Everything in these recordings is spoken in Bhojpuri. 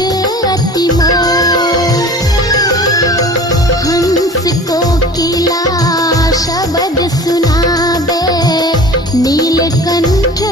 अति मोर। हंस को किला शब्द सुनावे नीलकंठ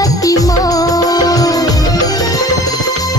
अति मोर।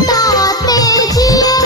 ताते जिए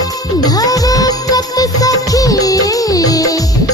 धरकत सखी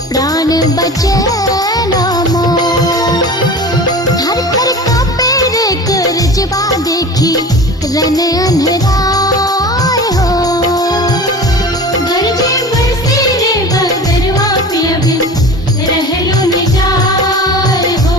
प्राण बचे न मोर। थर थर कांपे रे करजवा देखी रन अंधरार हो। गरजे बरसे रे बगरवा पिया बिन रहलो निजार हो।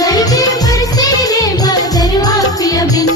गरजे बरसे रे बगरवा पिया बिन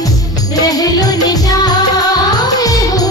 रहलो निजार हो।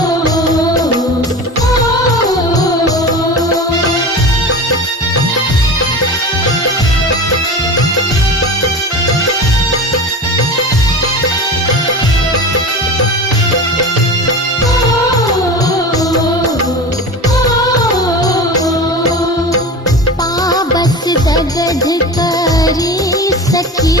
पाबस दगध करी सखी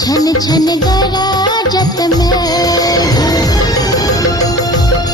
छन छन गराजत में।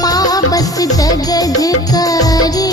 पाबस दगध करी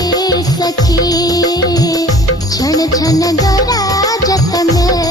सखी छन छन गराजत में।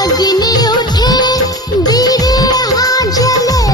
अग्नि उठे वीर यहाँ जले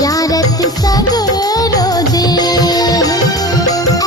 जारत सगरो दे।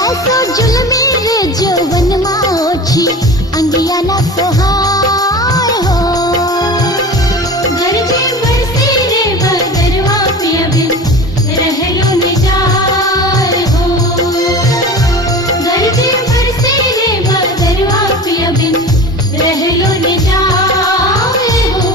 ऐसो जुल्मी रे जौवन माओछी अंगिया न सोहार हो। गरजे बरसे रे बगरवा पिया बिन रहलो निजार हो। गरजे बरसे रे बगरवा पिया बिन रहलो निजार हो।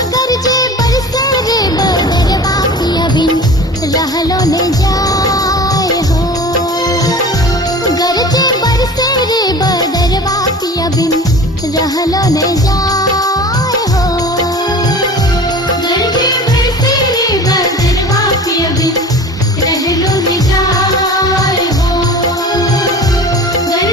अगर जे बरसे रे बदरवा पिया बिन रहलो न जाए हो। गरजे बरसे रे बदरवा पिया बिन रहलो न जाए।